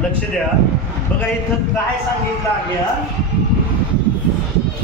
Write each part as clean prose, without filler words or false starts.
लक्ष द्या बघा इथं काय सांगितलं आहे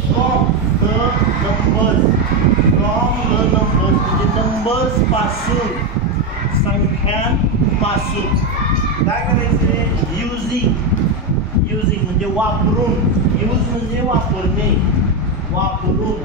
फ्रॉम द नंबर्स म्हणजे नंबर्स पासून संख्यांपासून काय करायचे युजिंग म्हणजे वापरून यूज म्हणजे वापरणे वापरून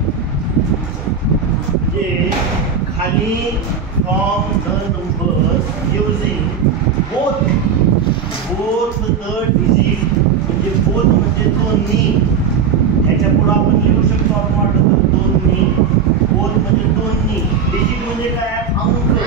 म्हणजे खाली from the numbers using both the digit म्हणजे बोथ म्हणजे दोन्ही ह्याच्या पुढे आपण लिहू शकतो आपण वाटत तर दोन्ही बोथ म्हणजे दोन्ही डिजिट म्हणजे काय अंक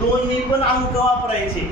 दोन्ही पण अंक वापरायचे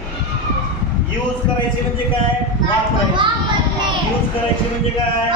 यूज करायचे म्हणजे काय वापरायचे यूज करायचे म्हणजे काय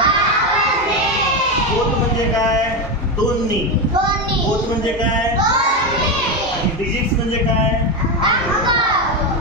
बोथ म्हणजे काय दोन्ही बोथ म्हणजे काय आणि डिजिट्स म्हणजे काय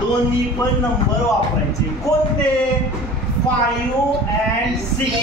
दोन्ही पण नंबर वापरायचे कोणते 5 and 6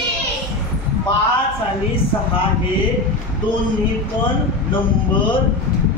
5 आणि 6 हे दोन्ही पण नंबर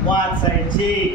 वापरायचे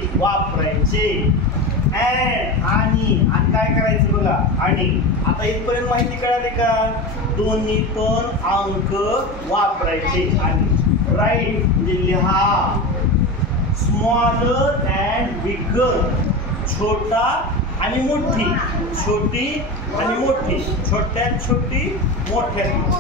आणि काय करायचं बघा आणि आता इथपर्यंत माहिती कळाली का दोन्ही पण अंक वापरायचे आणि राईट म्हणजे लिहा स्मॉलर अँड बिगर छोटा आणि मोठी छोटी आणि मोठी छोट्यात छोटी मोठ्यात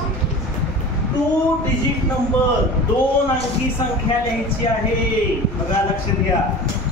2 डिजिट नंबर 2 अंकी संख्या लिहायची आहे बघा लक्ष द्या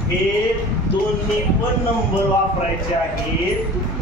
हे दोन्ही पण नंबर वापरायचे आहेत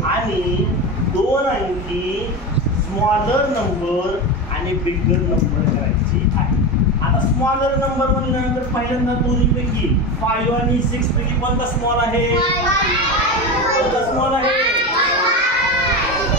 आणि 2 अंकी स्मॉलर नंबर आणि बिगर नंबर करायची आहे आता स्मॉलर नंबर म्हणल्यानंतर पहिल्यांदा दोन्हीपैकी 5 आणि 6 पैकी कोणता स्मॉल आहे कोणता स्मॉल आहे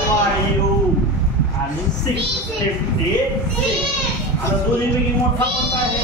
5 आणि 6 आता दोन्हीपैकी मोठा कोणता आहे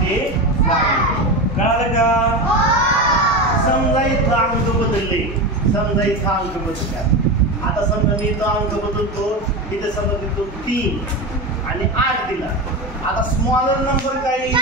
6 कळालं का समजा इथं अंक बदलले समजा इथं अंक बदलले आता समजा मी इथं अंक बदलतो इथे समजा देतो 3 आणि 8 दिला आता स्मॉलर नंबर काय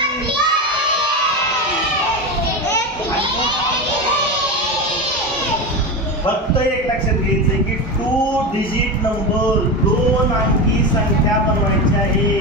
फक्त एक लक्षात घ्यायचं की 2 डिजिट नंबर 2 अंकी संख्या बनवायची आहे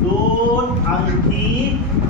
2 अंकी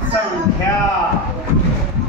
संख्या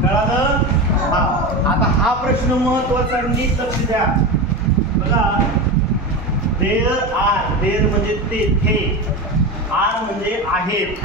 कळालं हा आता हा प्रश्न महत्वाचा नीट लक्ष द्या बघा देर म्हणजे तेथे आर म्हणजे आहेत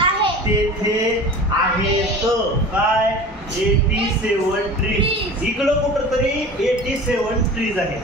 तेथे आहेत काय 87 ट्रीज इकडं कुठं तरी 87 ट्रीज आहेत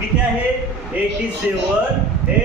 किती आहेत 87 हे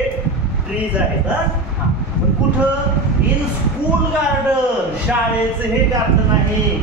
ट्रीज आहेत पण कुठं इन स्कूल गार्डन शाळेचं हे गार्डन आहे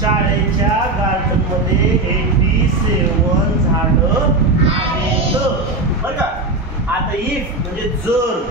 शाळेच्या गार्डन मध्ये 87 झाडं आहेत बरं का आता इफ म्हणजे जर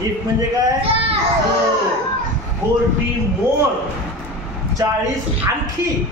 इफ म्हणजे काय 40 मोर 40 आणखी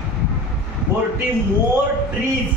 40 मोर ट्रीज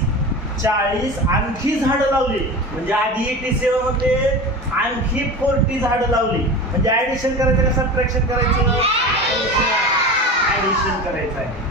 40 आणखी झाडं लावली म्हणजे आधी 87 मध्ये आणखी 40 झाडं लावली म्हणजे ऍडिशन करायचं का सबट्रॅक्शन करायचं ऍडिशन करायचं आहे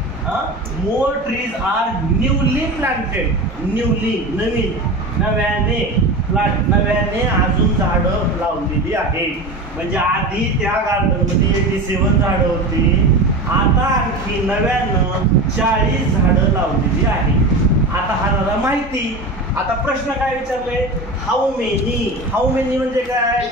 more trees are newly planted newly नवीन नव्याने अजून झाडं लावलेली आहेत म्हणजे आधी त्या गार्डन मध्ये 87 झाडं होती आता आणखी नव्यानं 40 झाडं लावलेली आहेत आता हा झाला माहिती आता प्रश्न काय विचारले हाऊ मेनी म्हणजे काय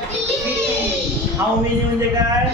किती हाऊ मेनी म्हणजे काय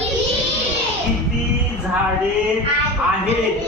किती झाडे आहेत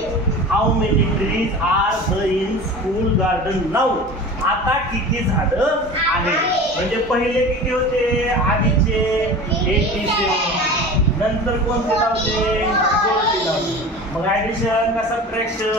how many trees are the in school garden now आता किती झाडं आहेत म्हणजे पहिले किती होते आधीचे 87 नंतर कोणते लावले 40 लावले मग ऍडिशन का सबट्रॅक्शन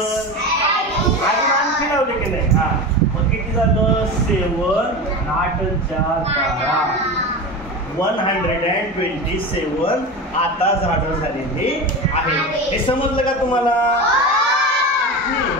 अजून आणखी लावले की नाही हा मग किती झालं 7 8 4 12 127 आता झाडं झालेली आहेत हे समजलं का तुम्हाला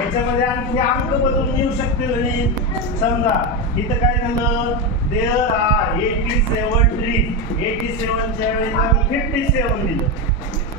ह्याच्यामध्ये आणखी अंक बदलून येऊ शकतील समजा इथं काय झालं देअर आर 87 ट्रीज 87 च्या वेळेला 57 दिलं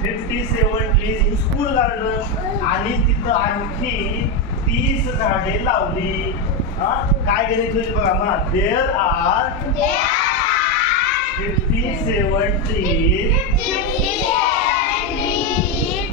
57 ट्रीज इन स्कूल गार्डन आणि तिथं आणखी 30 झाडे लावली. काय गणित होईल बघा मग. There are 57 trees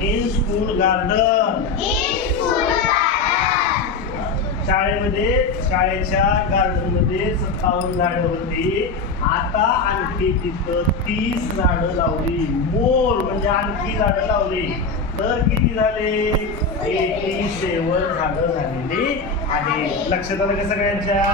in school garden. शाळेच्या गार्डन मध्ये 57 झाडं होती. आता आणखी तिथं 30 झाडं लावली. मोर म्हणजे आणखी झाडं लावली. तर किती झाले? 87 झाडं झालेली आहे. लक्षात आलं का सगळ्यांच्या?